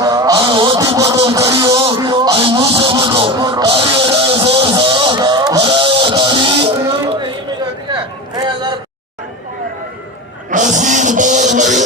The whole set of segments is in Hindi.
होती फोटो करियो आई मुझसे फोटो तारी वजाए जोर सा वराया तारी नसीब बोल मरी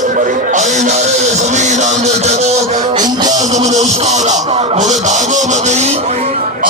आई नारे सभी नाम देते को इम्तियाज मुझे उसका होला मुझे धागो बदई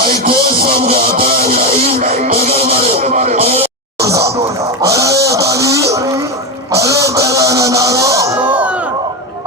आई कोई सब गाता है आई बगल मारे वराया तारी हेलो पहला नारो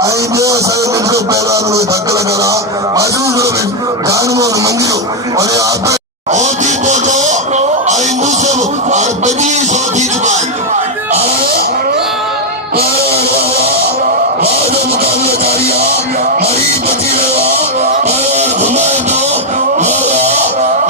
आई दो सारे मिलकर पहला लोग धक्का लगा मजबूर लोग जानवर मंदिरों और आप होती फोटो आई मुझसे और बड़ी सोती जुबान राजा मुकाबले कारिया मरी बची रहा पहलवान घुमाए तो होगा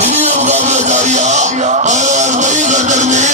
दिल्ली मुकाबले कारिया पहलवान वही गर्दन में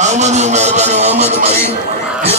अहमद मेहरबान मोहम्मद मरी ये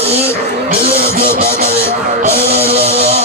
दिल्ली के बाकारे पहलवान वाला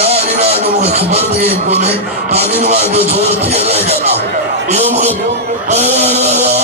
राज राज मुझे खबर दी इनको ने तालीम वाले छोड़ दिया जाना ये मुझे पहलवान वाला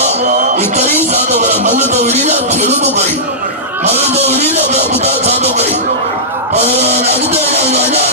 इतनी साथ वाला मल्ल तो विरीला खेलो तो करी मल्ल तो विरीला बता साथों करी पहलवान अगते आजा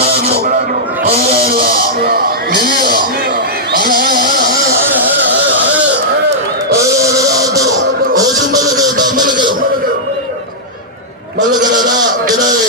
मारो पहलवान वाला मिलिया मल्ल करा गिराए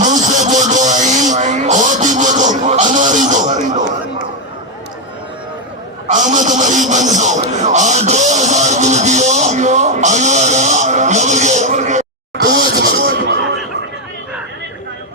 मुझसे फोटो आई होती फोटो अनवारी दो अहमद मरी 500 और 2000 दिन दियो अनवारा लग गए कोच मरो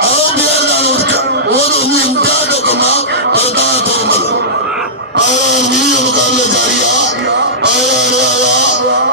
आओ बिहार डालो उसका वो तो इम्तियाज को कमा पड़ता तो मरो और वीडियो मुकाबले जारिया और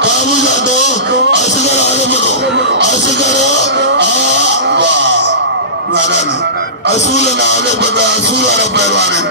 काबू जातो असगर आले मरो असगर असूल नाले पता असूल वाला पहलवान है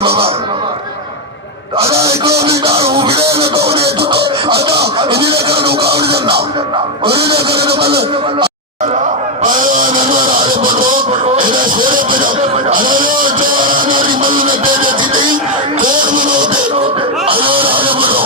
बाबा अदा एक मिनट उगड़े न तो उन्हें तो अदा इन्हें कर रुकावट करना उन्हें कर न बल पहलवान अनवर आले पटो इन्हें शेरे पे जाओ अरे लो जवाना नारी मल न दे देती नहीं खेल मनो दे अनवर आले पटो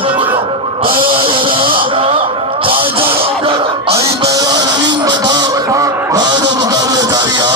पहलवान अदा चाचा आई पहलवान अलीम बता राजा मुकाबले जारिया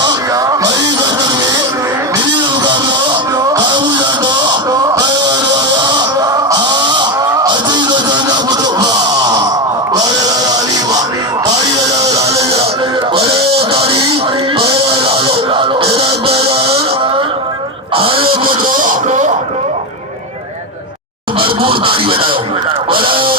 भरपूर तारी बजाओ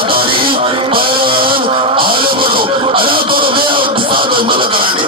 तारी आले बढ़ो अरे तो मल कराने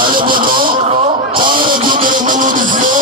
आले बढ़ो चार क्यों करे मनो दिसियो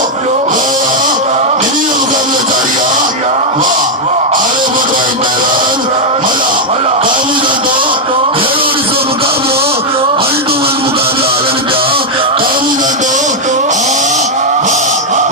मुकाबले जारिया वाह आले बढ़ो आई पहलवान मला काबू जातो हेलो दिसो मुकाबलो 1-1 मुकाबला आलन का काबू जातो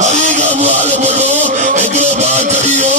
वही काबू आले बढ़ो एकलो बात करियो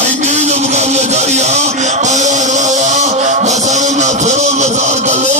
आई तेज मुकाबले जारिया पहलवान वाला मसाना फेरो मसार कर लो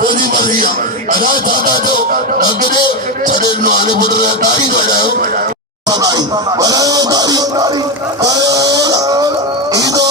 कोई मरिया अदा चाहता तो अगरे चले नो आने बोल रहा तारी बजाओ तारी बजाओ तारी इधो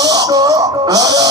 राजा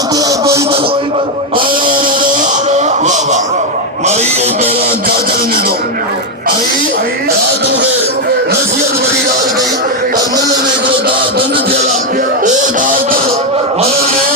अब्दुल्ला कोई बोलो वाह वाह मरी पहलवान चाचा ने दो आई रात में नसीहत बड़ी रात गई तमिल ने को दंड दिया ओ डॉक्टर मरे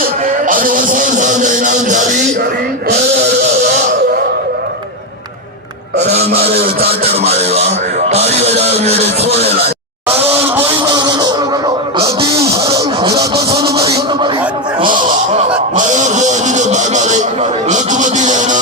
आज वसन साहब ने इनाम जारी अरे हमारे चाचा मारे वाह तारी बजाओ मेरे छोड़े लाए कोई बोलो लतीफ सर मेरा तो सुन मरी वाह वाह माया को अभी तो भागा ले लखपति रहना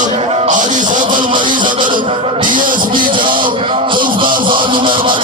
आदि सफल मरी सकल डीएसपी जनाब जुल्फकार साहब मेहरबान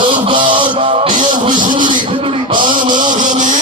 जुल्फकार डीएसपी सिंधुरी मलाखा में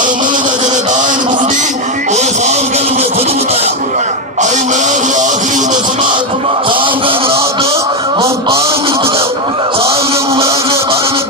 और मलका जगह दाइन मुक्ति वो साहब के लिए खुद बताया आई मलाखा आखिरी में समाज साहब का रात वो 12 मिनट गए साहब ने मलाखा के बारे में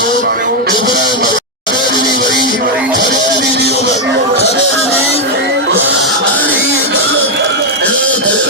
इब्राहिम छड़े वरी छड़े दी होगा छड़े दी अरे ये गल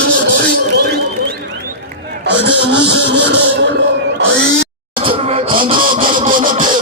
वो थोड़ी अजे मुझे बोलो आई चंद्रो कर बोलते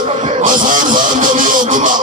वसान सान जब यो गुमा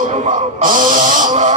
आवा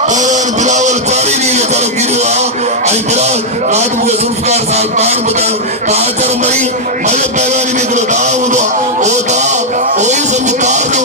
पैर बिलावल चारी नहीं ये तरफ गिरवा आई बिलाल रात को जुल्फकार साहब पान बताओ कहाँ चल मरी मजे पैगानी में करो दाव दो ओ दा ओही संस्कार दो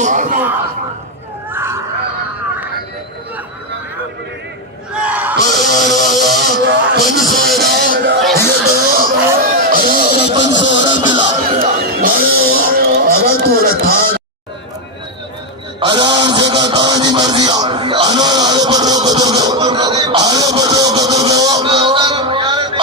पंचोरा ये दो अरे पंचोरा बिला अरे तू रखा अरार जगह ताजी मर्जी अनार आगे बढ़ रहे कदर गए आगे बढ़ रहे कदर गए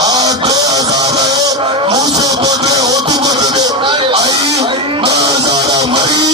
आज 2000 है मुझे बढ़ रहे होती बढ़ रहे आई 2000 मरी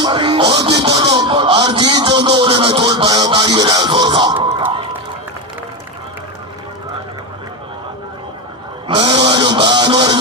होती बढ़ो और जी जो दो उन्हें मैं छोड़ पाया गाड़ी में डाल छोड़ था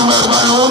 मेहरबानी हूँ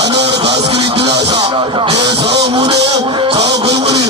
अनार खास के लिए दिलासा ये 100 मुझे 100 गुलगुली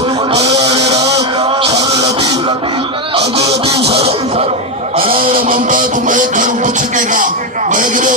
अरे ममता तुम्हें घर पूछ के ना मैं गिरे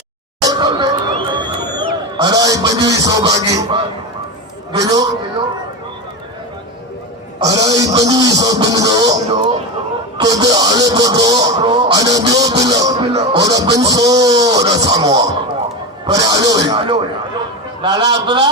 अरे पंजवी सौभागी बिलो अरे पंजवी सौ बिल दो तो दे आले को दो अरे बियो बिल और 500 ना सामो पर आलो लाला अब्दुल्ला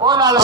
ओ लाला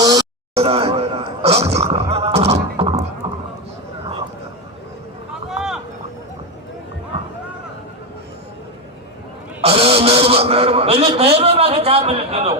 अरे मेरे तेरे में क्या मिले थे लोग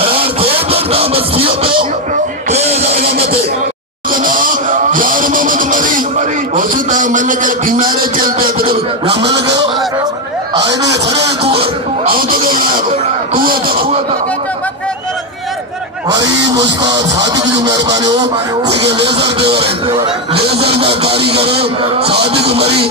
अरे तेरे ना बस ये तो तेरे जाएगा मते ना यार मोहम्मद मरी उसी तरह मैंने के किनारे चलते थे ना मिल गए आए ने खड़े तू आओ तो तू भाई मुस्ताद सादिक की मेहरबानी हो ये लेजर देवर है लेजर का कारीगर सादिक मरी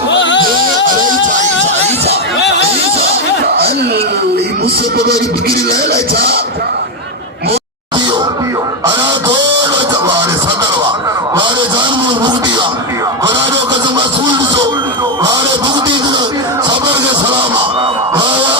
अरे मुझसे पहले बिगड़ी ले चा मोतियो अरे दोनों जवारे सदरवा वारे जानवर बुगदिया वराजो कसम रसूल सो वारे बुगदी सबर के सलामा वाया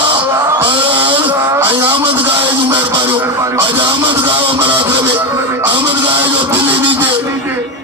आई अहमद गाय जी मेहरबानी आज अहमद गाय मराठे में अहमद गाय जो दिल्ली नहीं दे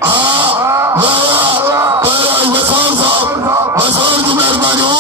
हाँ वाया वसान साहब वसान की मेहरबानी हो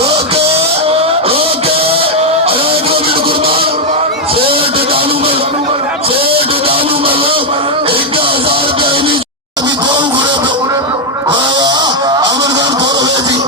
रोके रोके अरे गोविंद कुर्बान सेठ डालूमल 1000 रुपया इन्हीं अभी थोड़ा घुरे पे अमरगढ़ थोड़ा भेजी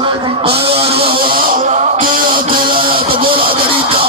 के अकेला या तो बोला गरीबा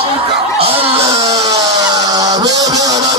अल्लाह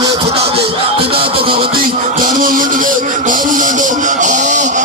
वे फुटा दे पिता तो खवती जानवर लुट गए काबू लाडो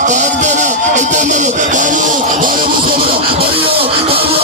काट देना इतने मलो काबू वाले मुझको मरो मरियो काबू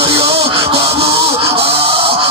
मरियो काबू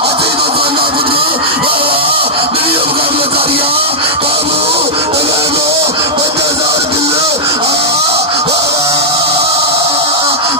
अति तो करना पुत्र वाला दुनिया का मचारिया काबू तगानो 50,000 बिल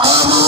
काबू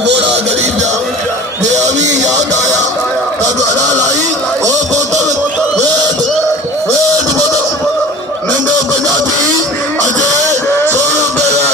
गोरा गरीब जा ये अभी याद आया तब हलाल आई ओ बोतल वेद बोतल नंदो पंजाबी अजय 100 रुपये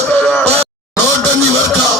नोटनी वर्खा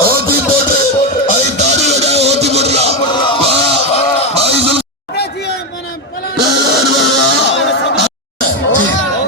होती बोटे आई तारी लगाए होती बोटला भाई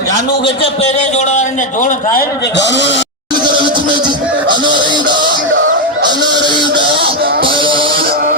जानू के पेरे जोड़ा ने जोड़ थाए ने जानू करे विच में जी अनो रहीदा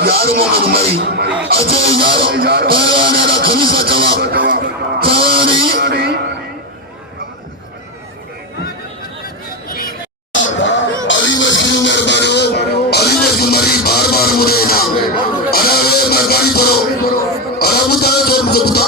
यार मोहम्मद मरी अजय यार पहलवान रा खमीसा चवा चवानी अली मस्की मेहरबानी हो अली मस्की मरी बार मुड़े ना अरे वे मेहरबानी करो अरे बुता तो बुता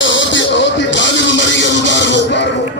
होती जानी मरी है उतार को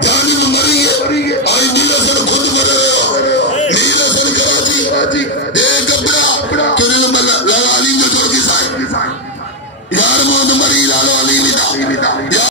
जानी मरी है आई दिल से यार मोहम्मद मरी लालो अली विदा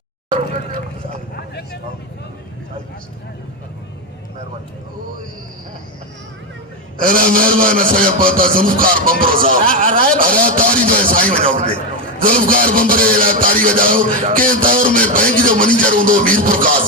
अरे मेहरबान असांजा पहुता ज़ुल्फ़कार बंबरो साहब अरे तारी जो साईं वञो अॻिते ज़ुल्फ़कार बंबरे लाइ तारी वॼायो कंहिं दौर में बैंक जो मैनेजर हूंदो मीरपुर कास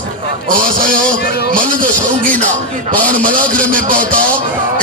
और असांजो मल जो शौक़ीन आहे पाण मलाखड़े में पहुता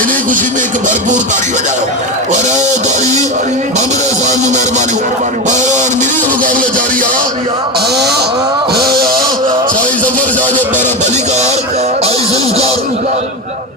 इन ख़ुशी में हिकु भरपूर तारी वॼायो और तारी बंबरे साहब जूं महिरबानियूं पहिरों मिली मुक़ाबलो जारी आहे साईं ज़फ़र शाह जो पहिरों भलीकार आई ज़ुल्फ़कार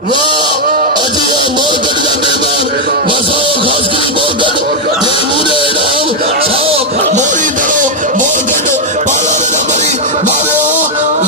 वाह अजी है मोरगढ़ का मेहमान वसाओ खास करी मोरगढ़ ये मुझे इनाम साहब मोरी दरो मोरगढ़ पालाने ना मरी मारो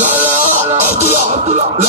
लाला अब्दुल्ला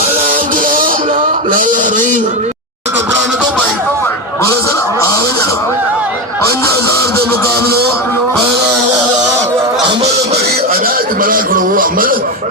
रहीम कपड़ा न तो भाई बोले सर आवे जरा 5000 के मुकाबले पहला अमल बड़ी अनाज बड़ा करो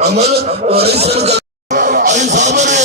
अमल और इस आई सामने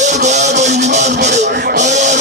और गया कोई नमाज पढ़े और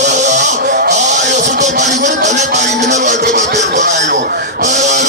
आयो सुतो पानी को भले पानी मिनरल वाटर में पेड़ बनायो और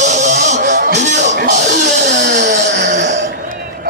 वीडियो आई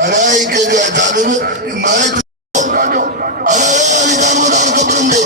अरे के जो जानब मैं अरे अली जानब दान कपड़न दे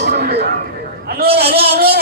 अनवर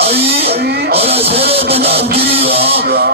आई और शेरे पंजाब गिरी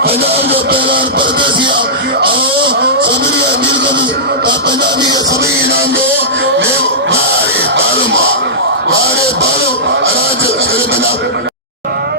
पंजाब जो पहलान परदेसिया सभी अमीर कभी पंजाबी सभी इनाम दो वारे बालो अराज शेरे पंजाब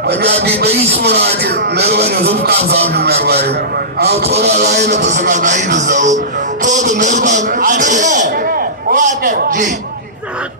पंजाबी बई सोना आज मेहरबानी ज़ुल्फ़कार साहब ने मेहरबानी आओ थोड़ा लाइन तो सना नहीं नजरो तो मेहरबान जी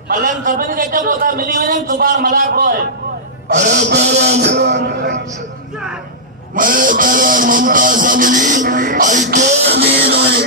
मलन सभिनी खे चङो था मिली वञनि सुभाणे मलाखड़ो आहे अरे पहलवान मुमताज मिली आई केर मीन आई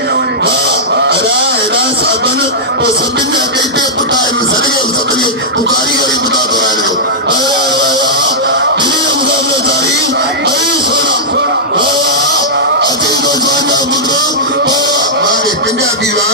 अरे साबन तो सभिनी खे कहते पुतार सड़गे सभिनी पुकारी करे पुता तो रहने दो दिल्ली मुकाबले जारी आई सोना अजी तो जाना मुद्रो मारे पंजाबी वा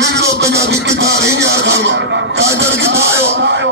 निगरो पंजाबी किथा रही यार खान कादर किथा आयो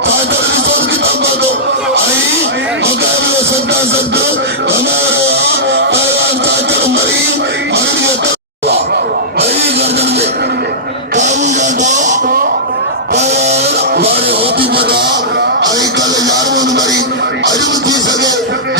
कादर रिसोर्स किथा बादो आई मुकाबले संता संत हमारा पहलवान कादर मरी मरनी मरी गर्दन में काबू जाता पहलवान वारे होती पता आई कल यार मोन मरी अजब थी सके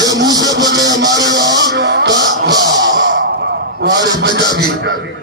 ये मुंह से बोले हमारे वारे पंजाबी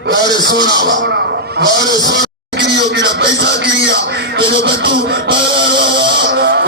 वारे सोना वारे सोना गिरियो गिरा पैसा गिरिया तेरे बट्टू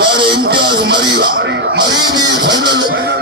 वारे इम्तियाज मरी भी फाइनल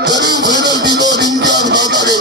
करीम फाइनल दी दो इम्तियाज बाता दे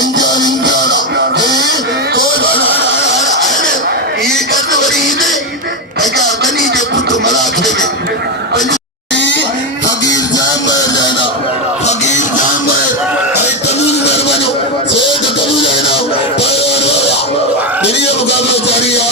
इम्तियाज ये करने वाली ने क्या बनी दे पुत्र मलाखड़े में फकीर जाम जाना फकीर जाम आई तमील मेहरबानी सेठ तमील जाना मेरी मुकाबला जारी है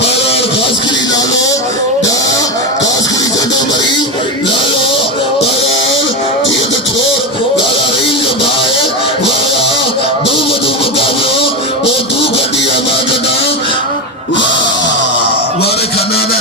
पहलवान खासकरी लालो खासकरी चंडो मरी लालो पहलवान ये तो छोड़ लाला रही जो भाई वाला दो मुकाबलो वो तू गड्डिया मारना वारे खाना ना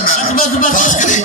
खासकरी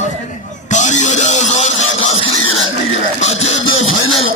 पारी हो जाए जोर से खासकरी जरा अच्छे तो फाइनल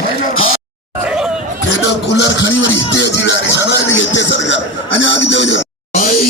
केडो कूलर खणी वरी हिते अची वारी सारा इनके हिते सरगा अने आगे देव आई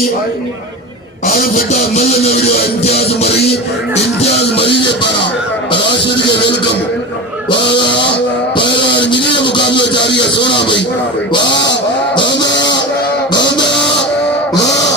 आल बेटा मल में वीडियो इम्तियाज मरी ने पारा राशिद के वेलकम वाह पहलवान मिनी मुकाबला जारी है सोना भाई वाह बाबा वाह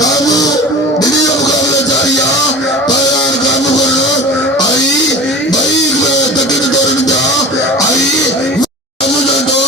काबू मिनी मुकाबला जारी है पहलवान काबू करो आई भाई तकड़ दौड़न जा आई काबू दो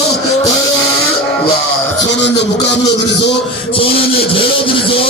पहलवान वाह सोना ने मुकाबला करिसो सोना ने घेरो करिसो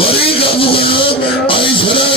वरी काबू करो आई सरे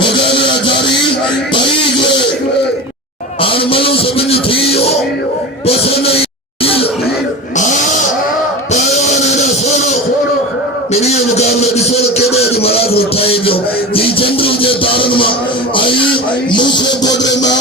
मुकाबला जारी भाई आन मलो सभिनी थी हो पसंद नहीं पहलवान है सोनो मेरी मुकाबले दिसो केड़े दी मराठ उठाए जो जी चंद्रू जे तारन मा आई मूसे पोटरे मा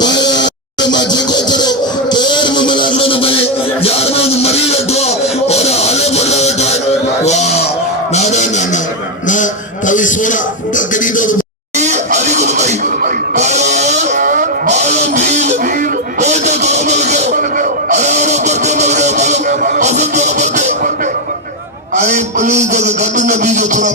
पहलवान मा जेको चरो केर में मलाखड़ो न बने यार में मरी लटो और हाले बोले बैठा वाह ना तभी सोना तकड़ी तो अली गुल भाई पहलवान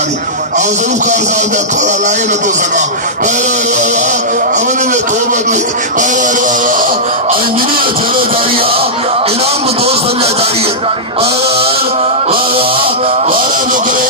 मेहरबानी आओ ज़रूर ख़ान साहब जा थोड़ा लाए न तो सका पहले वाला हमने में तौबा में पहले वाला अंजनी चलो जारिया इनाम दोस्त समझा जारी है पहले वाला वाला नौकरे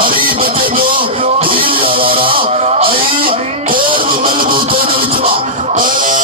हरी बच्चे दो धीर वाला आई खेर मल बूते न विचमा पहले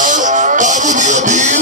काबू दियो धीर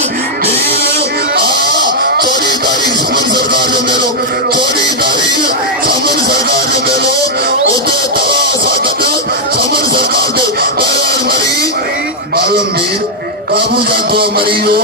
चोरी तारीख समन सरकार जो मेलो चोरी तारीख समन सरकार जो मेलो उते तवा सागत समन सरकार दे पहले मरी बालम भीर काबू जातो मरीयो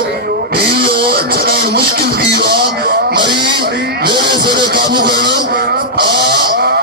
भीलो चढ़ान मुश्किल थी वा मरी मेरे सरे काबू करना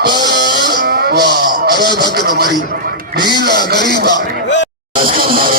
पहले वाह अरे तक न मरी भीला गरीबा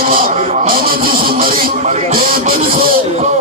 मोहम्मद यूसुफ मरी दे बनसो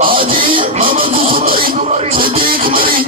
हाजी मोहम्मद यूसुफ मरी सिद्दीक मरी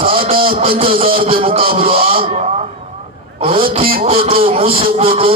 साढ़ा 5000 दे मुकाबला होती पोटो मुझसे पोटो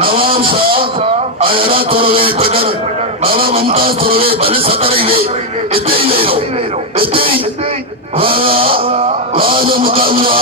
नवाब शाह आयरा तोरवे टकर बाबा मुमताज तोरवे बने सतर ही इतने ही ले लो इतने ही वाह जो मुकाबला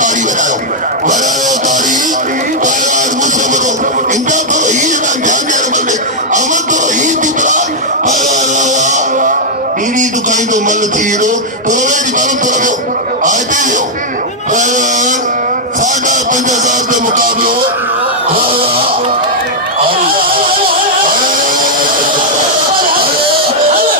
तारी बनाओ तारी पायराज मुझसे बोलो इनका तो ही ना ध्यान दे रहे बंदे अमन तो ही दिपरा बीड़ी दुकान तो मल थी लो तोरवे दी बालम तोरवे आते हो साढ़ा 5000 के मुकाबलो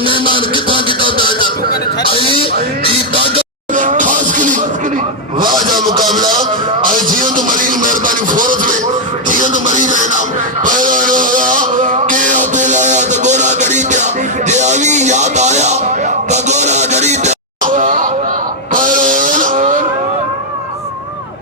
मेहमान कितना राजा मुकाबला आई जियो तो मरीज मेहरबानी फोरत में जियो तो मरीज है नाम के होते लाया तो गोरा गरीब जे अली याद आया तो गोरा गरीब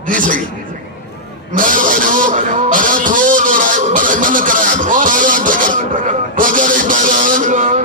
जी सही मेहरबानी अरे थोड़ा बड़ा मन कराया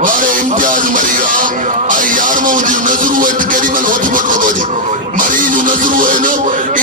वारे इम्तियाज मरीगा आई यार मुझे नजरू है तो करीबन होती पटो दो जी मरीज नजरू है नो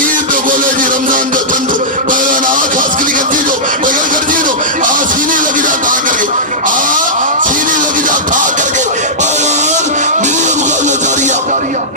ईद बोले जी रमजान का चंद पहला ना खास कली करती जो बगैर करती जो आ सीने लगी जा था करके आ सीने लगी जा था करके पहला मिली मुकाबला जारिया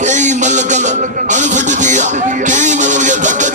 कई मलकल अनफिट दिया कई मलकल के धक्का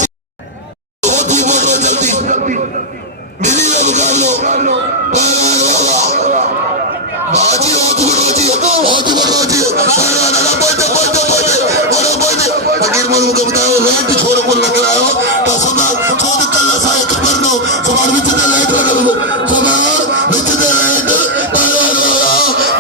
होती पटो जल्दी मिली मुकाबलो बाजी होती बड़ोजी ना बोलते फकीर मोल को बताओ लाइट छोड़ को लग रहा हो तो सुना चोद कल्ला साए खबर नो समार विच दे लाइट लगा लो समार विच दे लाइट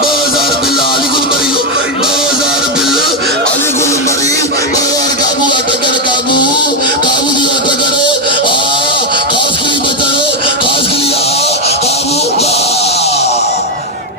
2000 बिल अली गुल मरी 2000 बिल अली गुल मरी 2000 काबू अटकर काबू काबू दिया अटकर खास करी बचाओ खास करी काबू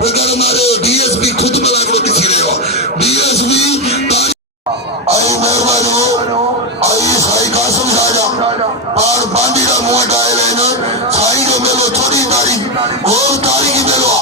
अगर हमारे डीएसपी खुद मिला के किसी ने हो डीएसपी आई मेहरबानी आई साई कासम साजा और बांदी का मुंह डाले लेना साई जो मेलो थोड़ी तारीख और तारीख की मेलो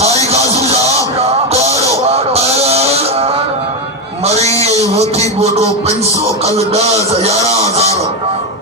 साई कासम सा करो मरी होती फोटो 500 कल 11,000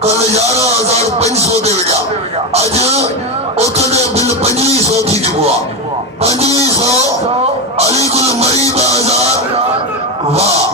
कल 11,500 दे गया आज उठने बिल 2500 थी चुका 2500 अलीकुल मरी 2000 वाह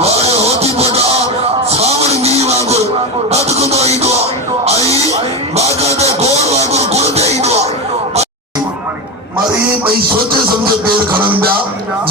वारे होती बड़ा सावन मी वांगुर बदकुंदो इंदो आई बागते गोड़ वांगुर गुरदे इंदो मरी भाई सोचे समझे पेड़ खड़न जा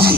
जी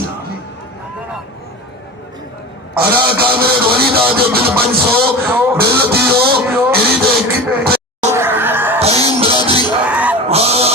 Ada kamera wali da de bil 500 bil tiro iri de time bradri wala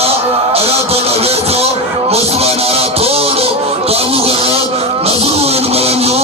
ada thoda vecho musliman ara thodo kamu karo nazru en malanyo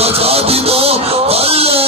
ta chati do alle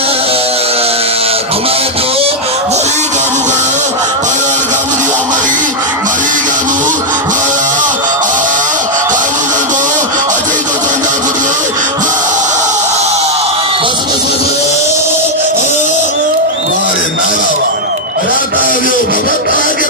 tumay do wali kamu karo parar kamu di mari kamu wala kamu do ajay do chanda kudle बस मारे नारावा राता जो भगत आगे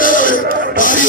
तारी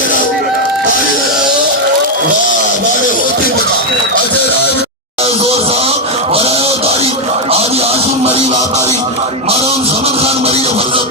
वाह मारे होती पता अजय राज जोर सा वरायो तारी आदि आशिम मरी वातारी मारो समद खान मरी फरजत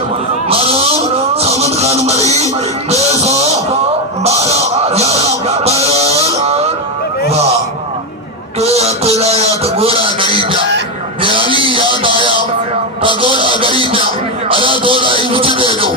मारो समद खान मरी 212 वाह तो अकेला या तो गोरा गरीब याद आया तगोरा गरीब अरे थोड़ा इंच दे दो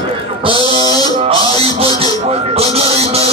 आई बोले तगोरी पैर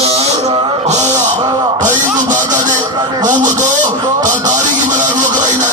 वाला भाई को बाता दे मुंह तो तारी की मलाक लो कराई ना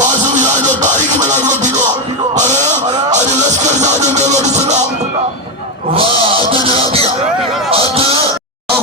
कासम याद हो तारी की मलाक लो दिलो अरे आज लश्कर साधु में लोग सुना वाह आज जरा दिया आज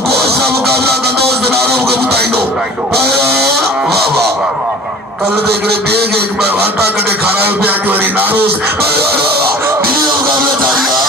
कोसा मुकाबला का दोस्त दिनारों को बताई दो वाह वाह कल देख रहे बेग एक बार वार्ता करके खाना रुपया की वाली नारोस दिल्ली मुकाबला चाहिए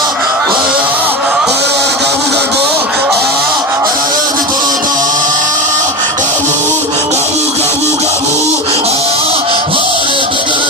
काबू का तो अनायास तोड़ता काबू काबू काबू काबू वारे टकर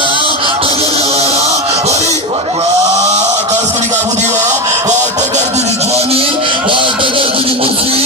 वाला वही वाह खास करी काबू दीवा वाह टकर तुझी जवानी वाह टकर तुझी मुर्सी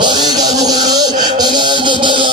वही काबू कर टकर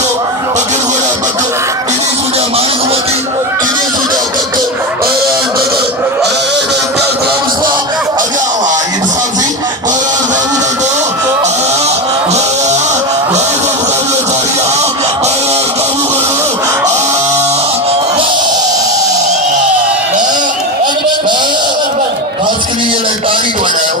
खास करी तारीख बनाओ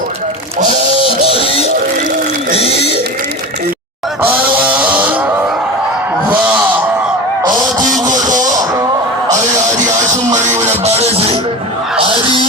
अरे आदि आशुम मरी मेरे बारे से आदि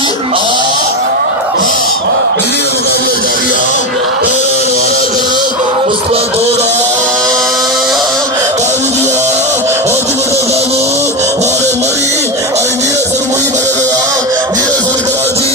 दिल्ली मुकाबले जारिया उसका थोड़ा काबू दिया और काबू मारे मरी अरे नीरज सर मुही मरे गया नीरज सर कराची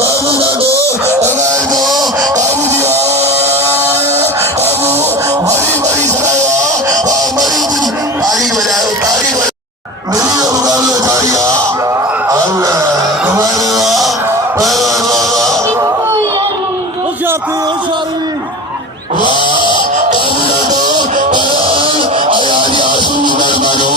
काबू का दो काबू दिया काबू मरी मरी सराया मरी तारीख बजाओ तारीख दिल्ली मुकाबले जारिया अल्लाह तुम्हारे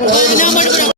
Nah,